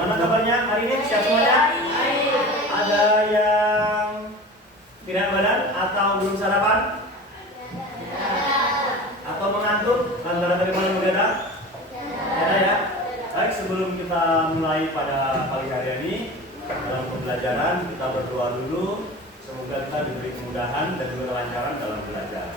Bagaimana kabarnya hari ini? Siap semuanya? Ada yang tidak badan atau belum sarapan? Atau mengantuk? Lantaran dari malam begadang? Ada ya? Baik, sebelum kita mulai pada pagi hari ini dalam pembelajaran, kita berdoa dulu. Semoga kita diberi kemudahan dan juga kelancaran dalam belajar.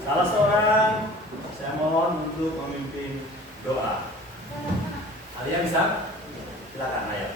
Salah seorang saya mohon untuk memimpin doa. Alia bisa? Silakan Ayah.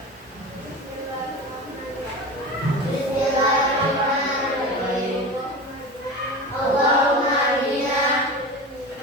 Bismillahirrahmanirrahim. Allahumma inna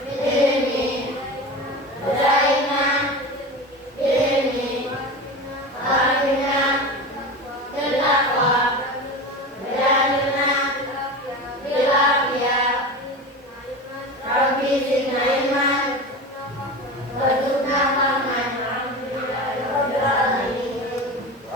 bi'ilmi waj'alna bi'ilmi wa'afina bittaqwa waj'alna bil'afiyah Rabbi zidna ilman warzuqna fahman.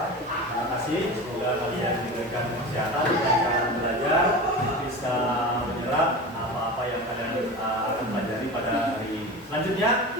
Terima kasih. Semoga kalian diberikan kesehatan dan belajar bisa menyerap apa-apa yang kalian akan pelajari pada hari ini. Selanjutnya,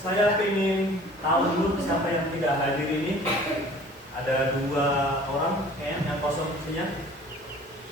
saya ingin tahu dulu siapa yang tidak hadir ini. Ada 2 orang yang kosong kursinya.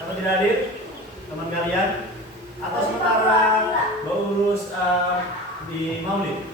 Siapa tidak hadir? Teman kalian? Atau sementara urus di Maulid?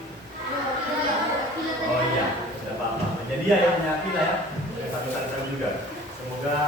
Oh iya, tidak apa-apa. Jadi ya penyakit ya. Kita juga. Semoga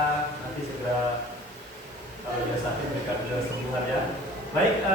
nanti segera kalau dia sakit berikan dia sembuhan ya. Baik,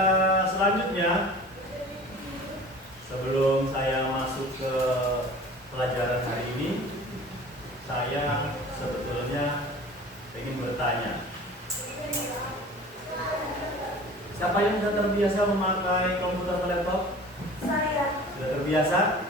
selanjutnya sebelum saya masuk ke pelajaran hari ini, saya sebetulnya ingin bertanya. Siapa yang sudah terbiasa memakai komputer atau laptop? Saya. Sudah terbiasa?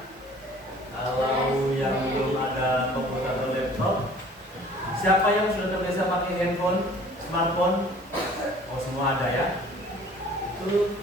Kalau yang belum ada komputer atau laptop, siapa yang sudah terbiasa pakai handphone, smartphone? Oh, semua ada ya. Itu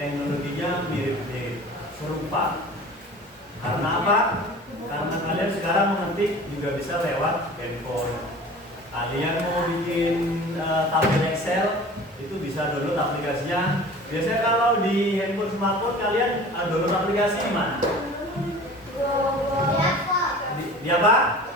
teknologinya mirip-mirip, serupa. Karena apa? Karena kalian sekarang mengetik juga bisa lewat handphone. Kalian mau bikin tabel Excel, itu bisa download aplikasinya. Biasanya kalau di handphone smartphone kalian download aplikasi di mana? Di apa?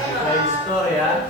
Di Play Store ya.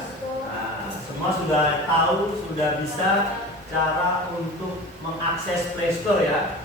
Semua sudah tahu, sudah bisa cara untuk mengakses Play Store ya.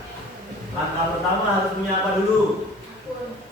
Langkah pertama harus punya apa dulu?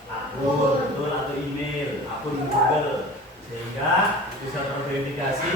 Akun, betul, atau email, akun Google, sehingga bisa terverifikasi,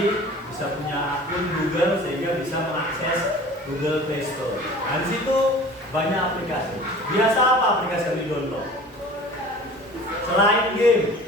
bisa punya akun Google sehingga bisa mengakses Google Play Store. Nah, di situ banyak aplikasi. Biasa apa aplikasi yang di-download? Selain game,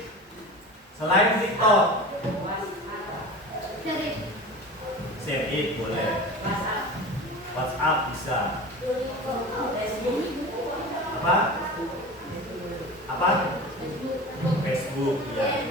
selain TikTok, share it boleh, WhatsApp bisa, apa? Facebook ya.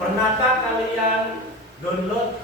Pernahkah kalian download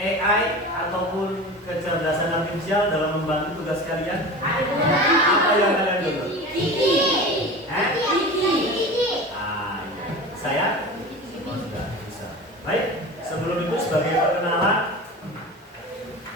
AI ataupun kecerdasan artifisial dalam membantu tugas kalian? Apa yang kalian download? Saya? Oh, sudah bisa. Baik, sebelum itu sebagai perkenalan,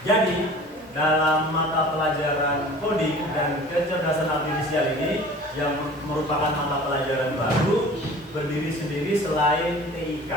jadi dalam mata pelajaran coding dan kecerdasan artifisial ini yang merupakan mata pelajaran baru berdiri sendiri selain TIK.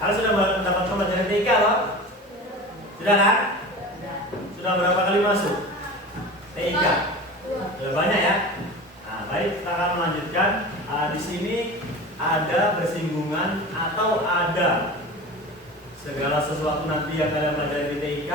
Kalian sudah mendapatkan pelajaran TIK loh? Sudah kan? Sudah berapa kali masuk? TIK? Sudah banyak ya? Nah, baik, kita akan melanjutkan. Di sini ada bersinggungan atau ada segala sesuatu nanti yang kalian pelajari di TIK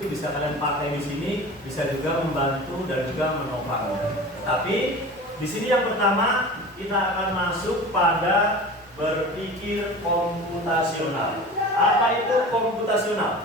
itu bisa kalian pakai di sini, bisa juga membantu dan juga menopang. Tapi di sini yang pertama kita akan masuk pada berpikir komputasional. Apa itu komputasional?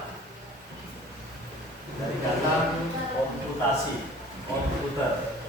Dari kata komputasi, komputer.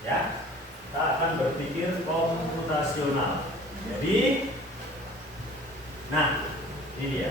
Ya, kita akan berpikir komputasional. Jadi, nah, ini dia.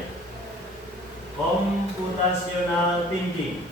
Computational thinking.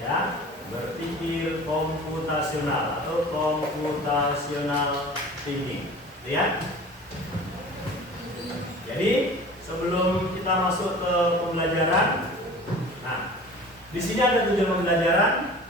Ya, berpikir komputasional atau computational thinking. Lihat. Jadi, sebelum kita masuk ke pembelajaran, nah, di sini ada tujuan pembelajaran.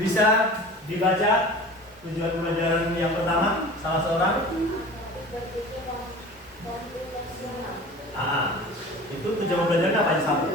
Bisa dibaca tujuan pembelajaran yang pertama? Salah seorang? Berpikir komputasional. Itu tujuan pembelajaran apa aja satu?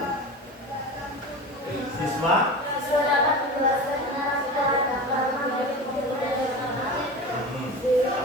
Siswa Siswa dapat menjelaskan tentang secara gampang dari komputasional.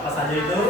apa saja itu?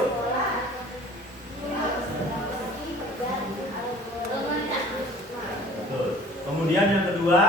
Betul. Kemudian yang kedua,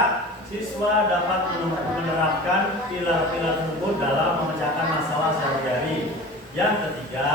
siswa dapat menerapkan pilar-pilar tersebut dalam memecahkan masalah sehari-hari. Yang ketiga,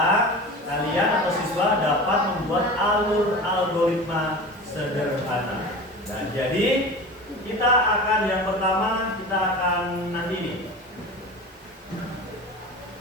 kalian atau siswa dapat membuat alur algoritma sederhana. Dan jadi kita akan yang pertama kita akan nanti ini.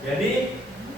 Jadi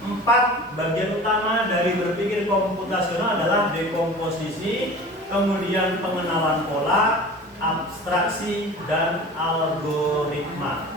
4 bagian utama dari berpikir komputasional adalah dekomposisi, kemudian pengenalan pola, abstraksi, dan algoritma.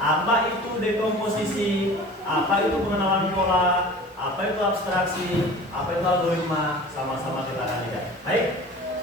Apa itu dekomposisi? Apa itu pengenalan pola? Apa itu abstraksi? Apa itu algoritma? Sama-sama kita akan lihat. Baik,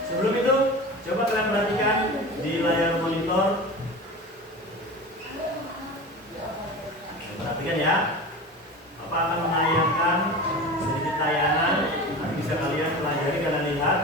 sebelum itu coba kalian perhatikan di layar monitor. Perhatikan ya. Apa akan menayangkan sedikit tayangan. Nanti bisa kalian pelajari, kalian lihat.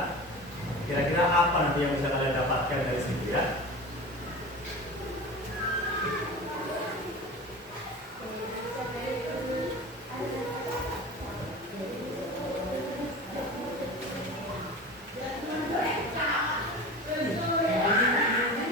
Kira-kira apa nanti yang bisa kalian dapatkan dari situ ya?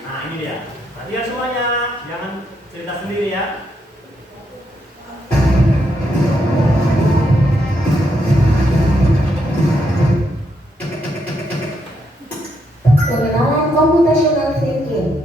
Nah ini dia. Perhatikan semuanya, jangan cerita sendiri ya. Pengenalan computational thinking.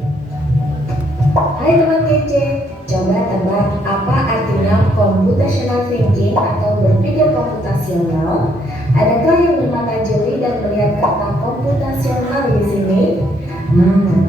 Hai teman kece, coba tebak apa artinya computational thinking atau berpikir komputasional? Adakah yang bermata jeli dan melihat kata komputasional di sini?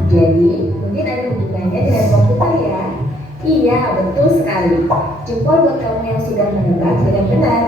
Jadi mungkin ada hubungannya dengan komputer ya? Iya, betul sekali. Jempol buat kamu yang sudah menebak dengan benar.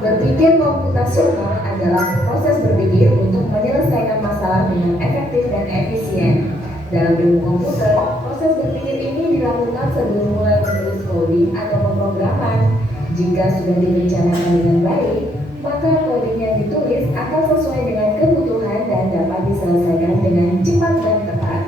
Berpikir komputasional adalah proses berpikir untuk menyelesaikan masalah dengan efektif dan efisien. Dalam ilmu komputer, proses berpikir ini dilakukan sebelum mulai menulis coding atau pemrograman. Jika sudah direncanakan dengan baik, maka coding yang ditulis akan sesuai dengan kebutuhan dan dapat diselesaikan dengan cepat dan tepat.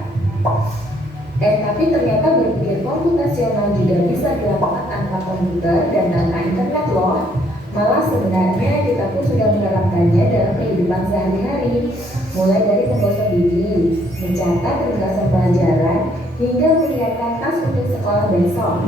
Tapi ternyata berpikir komputasional juga bisa dilakukan tanpa komputer dan tanpa internet loh. Malah sebenarnya kita pun sudah menerapkannya dalam kehidupan sehari-hari, mulai dari menggosok gigi, mencatat ringkasan pelajaran, hingga menyiapkan tas untuk sekolah besok.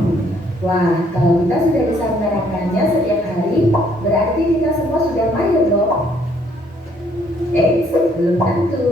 Wah, kalau kita sudah bisa menerapkannya setiap hari, berarti kita semua sudah mahir dong. Belum tentu.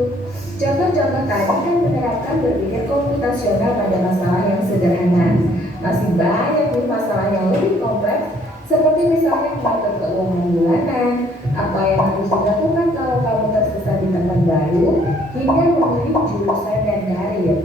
Contoh-contoh tadi kan menerapkan berpikir komputasional pada masalah yang sederhana. Masih banyak nih masalah yang lebih kompleks, seperti misalnya mengatur keuangan bulanan, apa yang harus dilakukan kalau kamu tersesat di tempat baru, hingga memilih jurusan dan karir.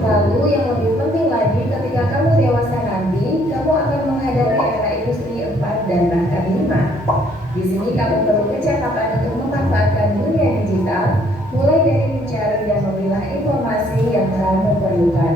Lalu yang lebih penting lagi, ketika kamu dewasa nanti, kamu akan menghadapi era industri 4 dan bahkan 5. Di sini kamu perlu kecakapan untuk memanfaatkan dunia digital, mulai dari mencari dan memilah informasi yang kamu perlukan,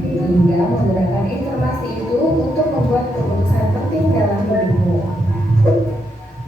hingga menggunakan informasi itu untuk membuat keputusan penting dalam hidupmu.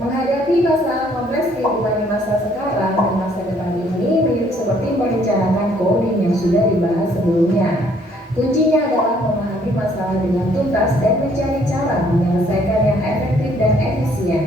Menghadapi masalah kompleks kehidupan di masa sekarang dan masa depan ini mirip seperti merencanakan coding yang sudah dibahas sebelumnya. Kuncinya adalah memahami masalah dengan tuntas dan mencari cara menyelesaikan yang efektif dan efisien.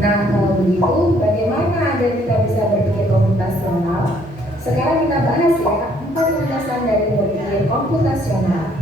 Nah, kalau begitu, bagaimana agar kita bisa berpikir komputasional? Sekarang kita bahas ya 4 landasan dari berpikir komputasional.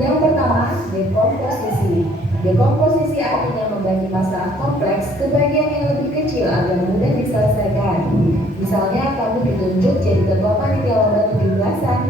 Yang pertama, dekomposisi. Dekomposisi artinya membagi masalah kompleks ke bagian yang lebih kecil agar mudah diselesaikan. Misalnya, kamu ditunjuk jadi ketua panitia lomba 17-an.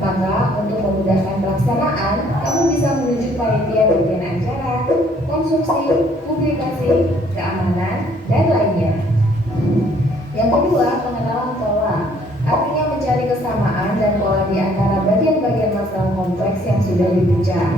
Maka, untuk memudahkan pelaksanaan, kamu bisa menunjuk panitia bagian acara, konstruksi, publikasi, keamanan, dan lainnya. Yang kedua, pengenalan pola. Artinya mencari kesamaan dan pola di antara bagian-bagian masalah kompleks yang sudah dipecah.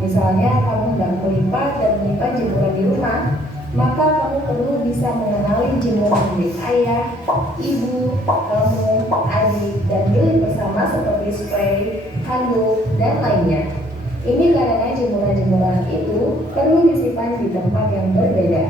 Misalnya, kamu hendak melipat dan menyimpan jemuran di rumah, maka kamu perlu bisa mengenali jemuran milik ayah, ibu, kamu, adik, dan milik bersama seperti spray, handuk, dan lainnya. Ini karena jemuran-jemuran itu perlu disimpan di tempat yang berbeda.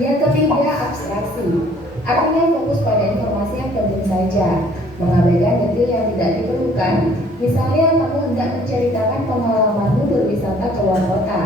Yang ketiga, abstraksi. Artinya fokus pada informasi yang penting saja, mengabaikan detail yang tidak diperlukan. Misalnya kamu hendak menceritakan pengalamanmu berwisata ke luar kota.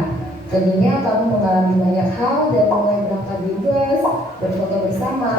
Tentunya kamu mengalami banyak hal dari mulai berangkat di bus, berfoto bersama,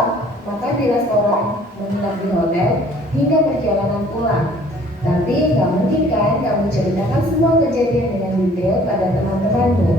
makan di restoran, menginap di hotel, hingga perjalanan pulang. Tapi nggak mungkin kan kamu ceritakan semua kejadian dengan detail pada teman-temanmu.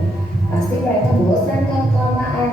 Pasti mereka bosan kalau kelamaan.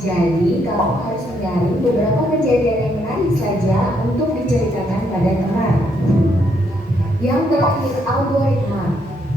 Jadi kamu harus mencari beberapa kejadian yang menarik saja untuk diceritakan pada teman. Yang terakhir, algoritma.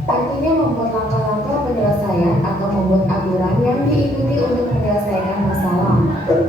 Artinya membuat langkah-langkah penyelesaian atau membuat aturan yang diikuti untuk menyelesaikan masalah.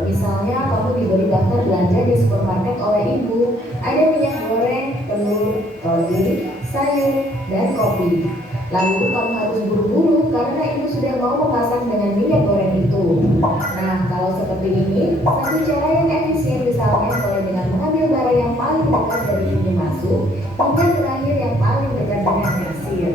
Misalnya kamu diberi daftar belanja di supermarket oleh ibu. Ada minyak goreng, telur, roti, sayur, dan kopi. Lalu kamu harus buru-buru karena ibu sudah mau memasak dengan minyak goreng itu. Nah, kalau seperti ini, satu cara yang efisien misalnya mulai dengan mengambil barang yang paling dekat dari pintu masuk hingga terakhir yang paling dekat dengan kasir.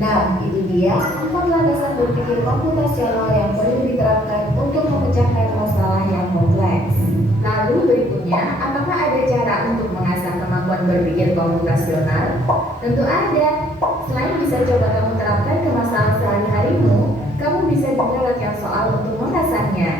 Nah, itu dia 4 landasan berpikir komputasional yang perlu diterapkan untuk memecahkan masalah yang kompleks. Lalu berikutnya, apakah ada cara untuk mengasah kemampuan berpikir komputasional? Tentu ada. Selain bisa coba kamu terapkan ke masalah sehari-harimu, kamu bisa juga latihan soal untuk mengasahnya.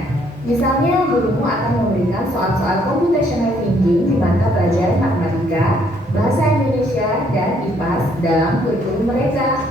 Misalnya, gurumu akan memberikan soal-soal computational thinking di mata pelajaran matematika, bahasa Indonesia, dan IPAS dalam kurikulum mereka.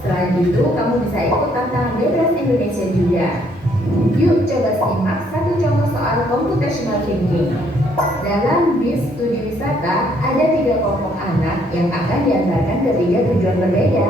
Selain itu, kamu bisa ikut tantangan bebas Indonesia juga. Yuk coba simak satu contoh soal computational thinking. Dalam bis studi wisata, ada 3 kelompok anak yang akan diantarkan ke 3 tujuan berbeda.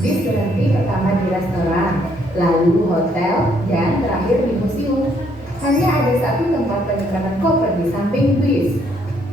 Bis berhenti pertama di restoran, lalu hotel, dan terakhir di museum. Hanya ada satu tempat penyimpanan koper di samping bis,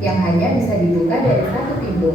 yang hanya bisa dibuka dari satu pintu.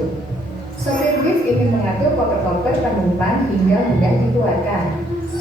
Sopir bis ingin mengatur koper-koper penumpang hingga mudah dikeluarkan.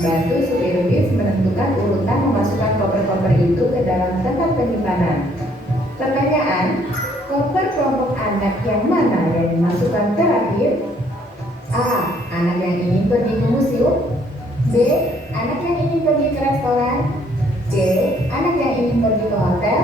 Bantu supir bis menentukan urutan memasukkan koper-koper itu ke dalam tempat penyimpanan. Pertanyaan, koper kelompok anak yang mana yang dimasukkan terakhir? A. Anak yang ingin pergi ke museum. B. Anak yang ingin pergi ke restoran. C. Anak yang ingin pergi ke hotel.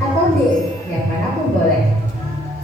Atau D. Yang manapun boleh.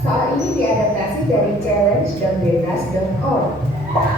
Soal ini diadaptasi dari challenge.bebas.org.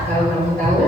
Kalau kamu tahu,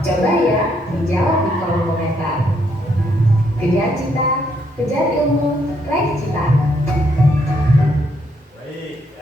coba ya dijawab di kolom komentar. Kejar cita, kejar ilmu, raih cita. Baik,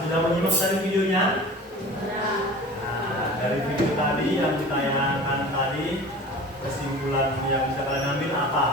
sudah menyimak tadi videonya? Nah, dari video tadi yang ditayangkan tadi, kesimpulan yang bisa kalian ambil apa?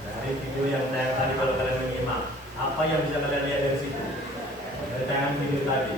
Dari video yang tayang tadi kalau kalian menyimak, apa yang bisa kalian lihat dari situ? Dari tayangan video tadi.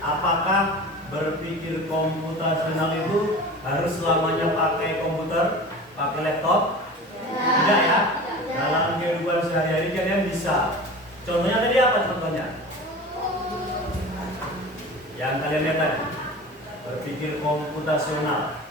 Apakah berpikir komputasional itu harus selamanya pakai komputer, pakai laptop? Tidak ya. Dalam kehidupan sehari-hari kalian bisa. Contohnya tadi apa contohnya? Yang kalian lihat tadi, berpikir komputasional.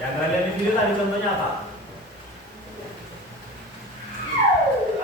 Yang kalian lihat di video tadi contohnya apa?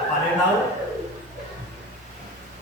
Apa ada yang tahu?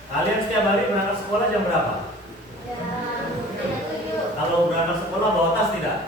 Kalian setiap hari berangkat sekolah jam berapa? Kalau berangkat sekolah bawa tas tidak?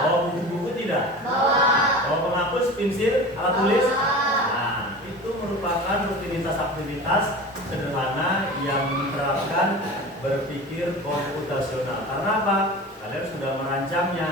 Bawa buku-buku tidak? Bawa penghapus, pensil, alat tulis? Nah, itu merupakan rutinitas aktivitas sederhana yang menerapkan berpikir komputasional. Karena apa? Kalian sudah merancangnya.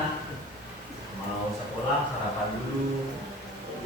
Mau sekolah sarapan dulu,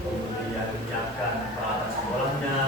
kemudian menyiapkan peralatan sekolahnya,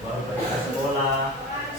baru pergi ke sekolah,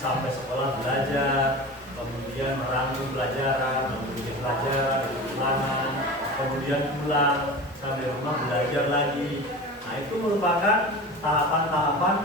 sampai sekolah belajar, kemudian merangkum pelajaran, membuat pelajaran, ulangan, kemudian pulang, sampai rumah belajar lagi. Nah, itu merupakan tahapan-tahapan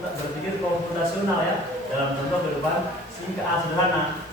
berpikir komputasional ya, dalam contoh kehidupan singkat sederhana.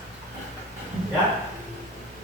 Ya.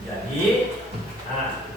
Jadi, nah,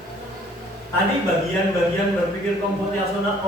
tadi bagian-bagian berpikir komputasional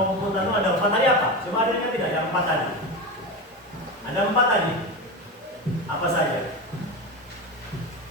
ada 4 tadi apa? Cuma ada yang tidak? Yang 4 tadi. Ada 4 tadi. Apa saja?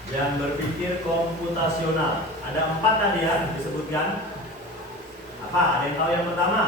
Yang berpikir komputasional. Ada 4 tadi ya disebutkan. Apa? Ada yang tahu yang pertama?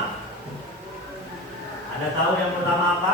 Ada tahu yang pertama apa?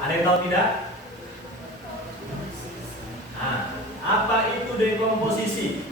Ada yang tahu tidak? Apa itu dekomposisi?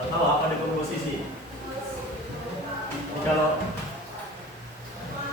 Tahu apa dekomposisi? Kalau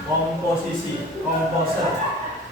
komposisi, komposer,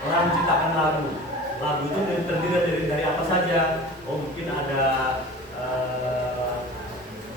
orang menciptakan lagu. Lagu itu terdiri dari apa saja? Oh, mungkin ada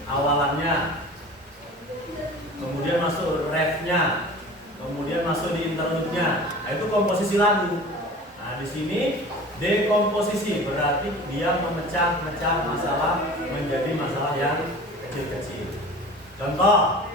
awalannya, kemudian masuk refnya, kemudian masuk di interlude-nya. Nah, itu komposisi lagu. Nah, di sini dekomposisi berarti dia memecah-mecah masalah menjadi masalah yang kecil-kecil. Contoh,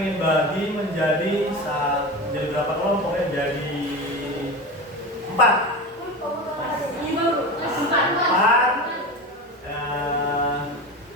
bagi menjadi berapa kelompok ya? Jadi 4. 4.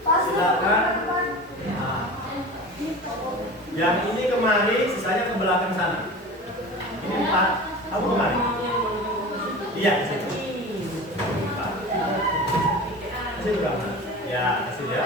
Silakan. Nah, yang ini kemari, sisanya ke belakang sana. Ini 4. Kamu kemari? Iya, di situ. Di situ kan? Ya, di situ ya.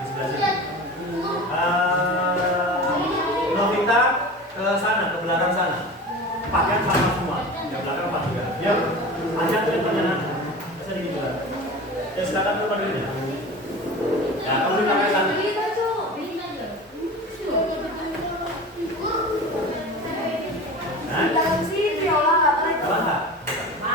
Di sebelah sini. Kita ke sana, ke belakang sana. Pakaian sama semua. Yang belakang 4 juga. Ya, banyak ke depannya nanti. Bisa gitu lah. Ya, silakan ke depan dulu ya. Ya, kamu di belakang sana.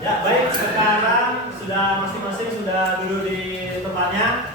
Ya, baik, sekarang sudah masing-masing sudah duduk di tempatnya.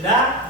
Sudah?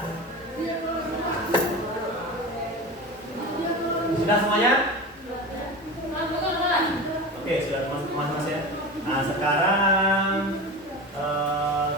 Sudah semuanya? Oke, sudah masing-masing. Nah, sekarang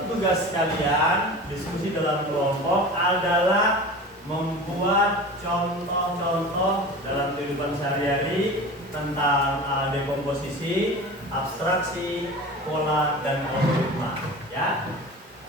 tugas kalian diskusi dalam kelompok adalah membuat contoh-contoh dalam kehidupan sehari-hari tentang dekomposisi, abstraksi, pola, dan algoritma. Ya,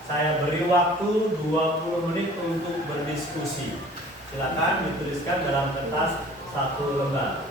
saya beri waktu 20 menit untuk berdiskusi. Silakan dituliskan dalam kertas 1 lembar.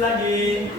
Lagi,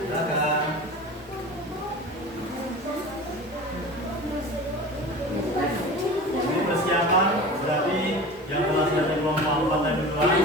silakan. Ini persiapan berarti yang telah dari kelompok 4 dan duluan.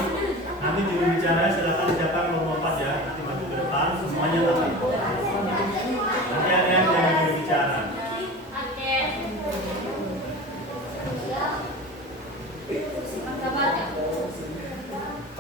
Nanti juru bicara silakan siapkan kelompok 4 ya. Nanti maju ke depan semuanya tapi. Nanti ada yang jadi juru bicara.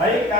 Baik,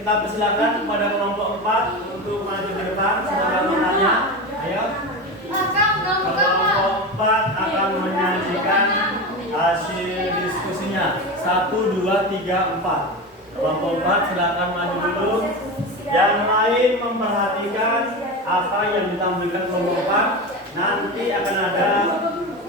kita persilakan kepada kelompok 4 untuk maju ke depan. Silakan bertanya. Ayo. Kelompok 4 akan menyajikan hasil diskusinya. 1, 2, 3, 4. Kelompok 4 silakan maju dulu. Yang lain memperhatikan apa yang ditampilkan kelompok 4. Nanti akan ada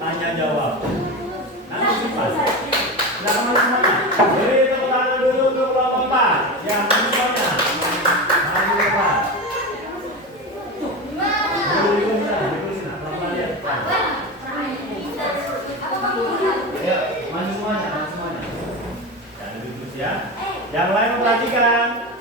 tanya jawab. Nanti simpan. Silakan maju semuanya. Beri tepuk tangan dulu untuk kelompok 4. Ya, maju semuanya. Maju ke depan. Ya, maju semuanya, maju semuanya. Jangan duduk terus ya. Yang lain memperhatikan.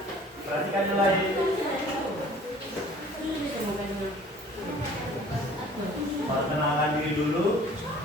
Perhatikan yang lain. Perkenalkan diri dulu,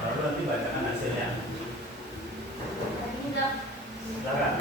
baru nanti bacakan hasilnya. Silakan.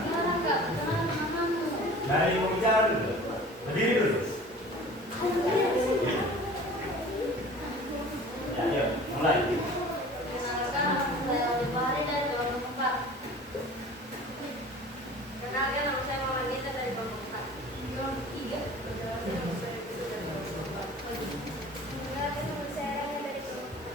Dari pembicara dulu. Berdiri dulu. Ya, yuk, mulai. Kenalkan, nama saya Mama Nita dari kelompok 4.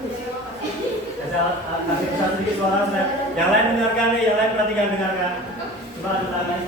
Kasih besar sedikit suara. Yang lain dengarkan nih, yang lain perhatikan dengarkan. Coba adu tangan.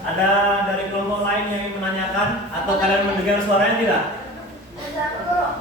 Ada dari kelompok lain yang ingin menanyakan atau kalian mendengar suaranya tidak?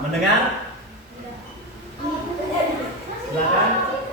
Mendengar? Silakan.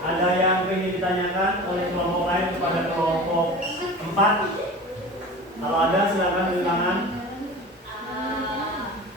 Ada yang ingin ditanyakan oleh kelompok lain kepada kelompok 4? Kalau ada silakan beri tangan.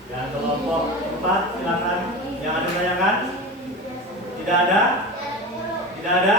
Ya, kelompok 4 silakan. Yang ada ditanyakan? Tidak ada? Tidak ada?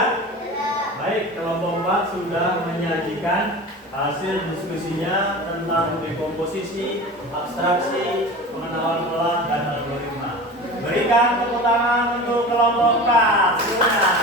Baik, kelompok 4 sudah menyajikan hasil diskusinya tentang dekomposisi, abstraksi, pengenalan pola, dan algoritma. Berikan tepuk tangan untuk kelompok 4. Silakan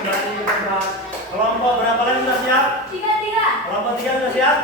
kembali ke tempat. Kelompok berapa lagi sudah siap? 3. Kelompok 3 sudah siap?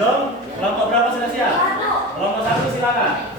Belum? Kelompok berapa sudah siap? Kelompok 1 silakan.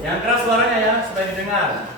Yang keras suaranya ya, supaya didengar.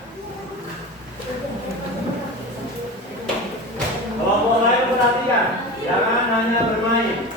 Kelompok lain perhatikan, jangan hanya bermain,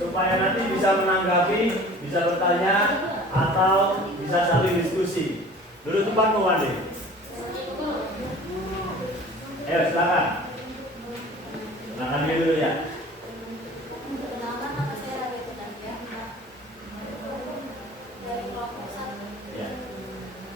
supaya nanti bisa menanggapi, bisa bertanya, atau bisa saling diskusi. Duduk tempatmu, Wandi. Ayo silakan. Silakan dia dulu ya. Perkenalkan, nama saya Rabi Kudantia dari kelompok 1. Ya.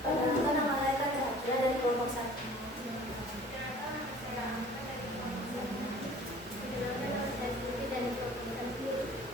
Perkenalkan, nama saya Kak dari kelompok 1.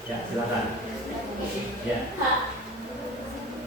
Ya, silakan. Ya.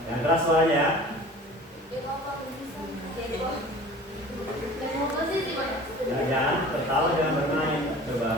Yang keras suaranya ya. Ya, jangan tertawa, jangan bermain. Coba.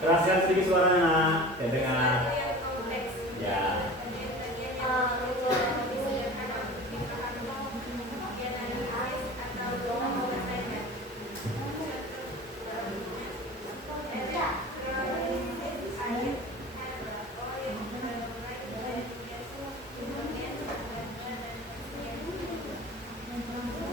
Keraskan sedikit suaranya, ya dengar. Ya.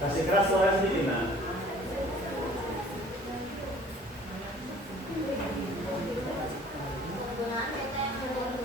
Kasih keras suara sedikit, nah. Penggunaan data yang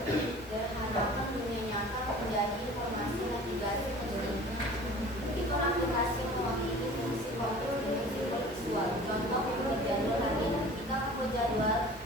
diharapkan menyatakan menjadi informasi navigasi penelitian. Fitur aplikasi mewakili fungsi komputer dengan fitur visual. Contoh membuat jadwal harian. Kita membuat jadwal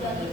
menjadi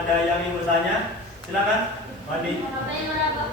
ada yang ingin bertanya? Silakan, Wandi. HP-nya berapa?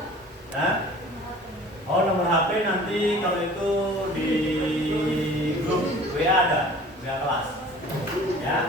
Hah? Oh, nomor HP nanti kalau itu di grup WA ada, WA kelas. Ya.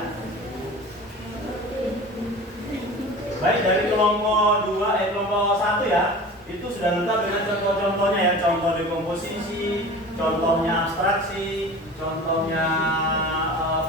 Baik, dari kelompok 2, kelompok 1 ya, itu sudah lengkap dengan contoh-contohnya ya, contoh dekomposisi, contohnya abstraksi, contohnya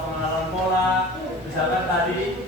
pengenalan pola. Misalkan tadi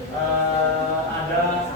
ada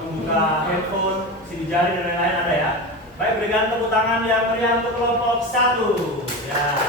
membuka handphone, sidik jari dan lain-lain ada ya. Baik, berikan tepuk tangan yang meriah untuk kelompok 1. Ya,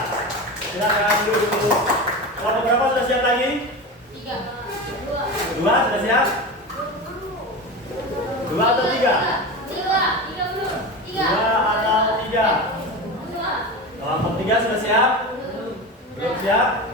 silakan dulu. Kelompok berapa sudah siap lagi? 3, 2. 2 sudah siap? 2 atau 3? 3 belum. 2 atau 3? 2. Kelompok 3 sudah siap? Belum siap?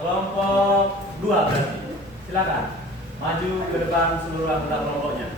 Kelompok 2 berarti. Silakan maju ke depan seluruh anggota kelompoknya.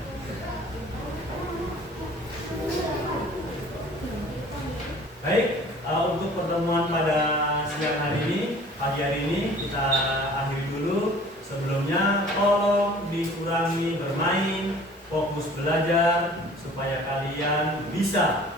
Baik, untuk pertemuan pada siang hari ini, pagi hari ini kita akhiri dulu. Sebelumnya tolong dikurangi bermain, fokus belajar supaya kalian bisa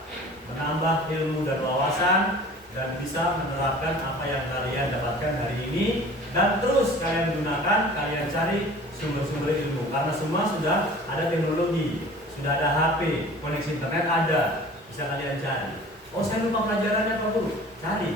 menambah ilmu dan wawasan dan bisa menerapkan apa yang kalian dapatkan hari ini, dan terus kalian gunakan, kalian cari sumber-sumber ilmu karena semua sudah ada teknologi, sudah ada HP, koneksi internet ada, bisa kalian cari. Oh, saya lupa pelajarannya Pak Guru, cari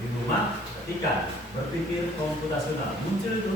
di rumah, ketika berpikir komputasional muncul itu.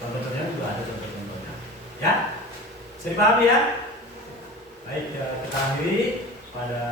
Contohnya juga ada contoh-contohnya. Ya, bisa dipahami ya? Baik, ya, kita akhiri pada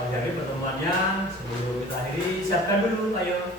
pagi hari pertemuannya. Sebelum kita akhiri, siapkan dulu, ayo.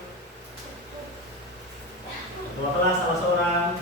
Ketua kelas salah seorang.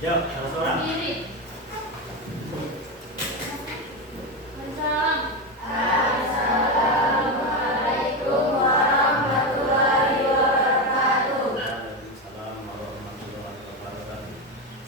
Ya, salah seorang. Assalamualaikum warahmatullahi wabarakatuh.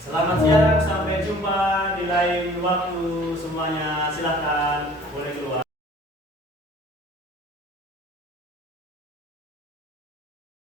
Selamat siang, sampai jumpa di lain waktu semuanya. Silahkan boleh keluar.